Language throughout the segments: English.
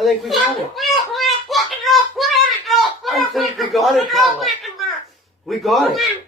I think we got it. I think we got it, Pebble. We got it.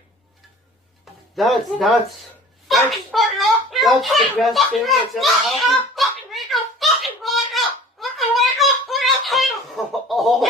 That's the best thing that's ever happened. Oh,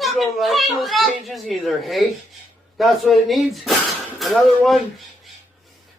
you don't like those cages either, hey? That's what it needs. Another one.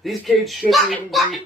These cages shouldn't even be in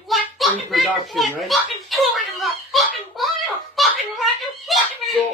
production, right? So,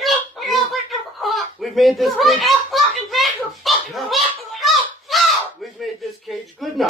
we've made this cage. Yeah. We've made this cage good now.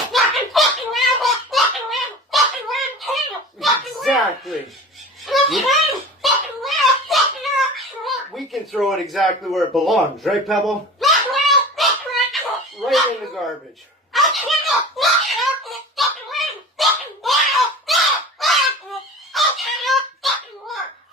Exactly. We can throw it exactly where it belongs, right, Pebble? Right in the garbage.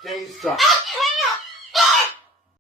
They suck.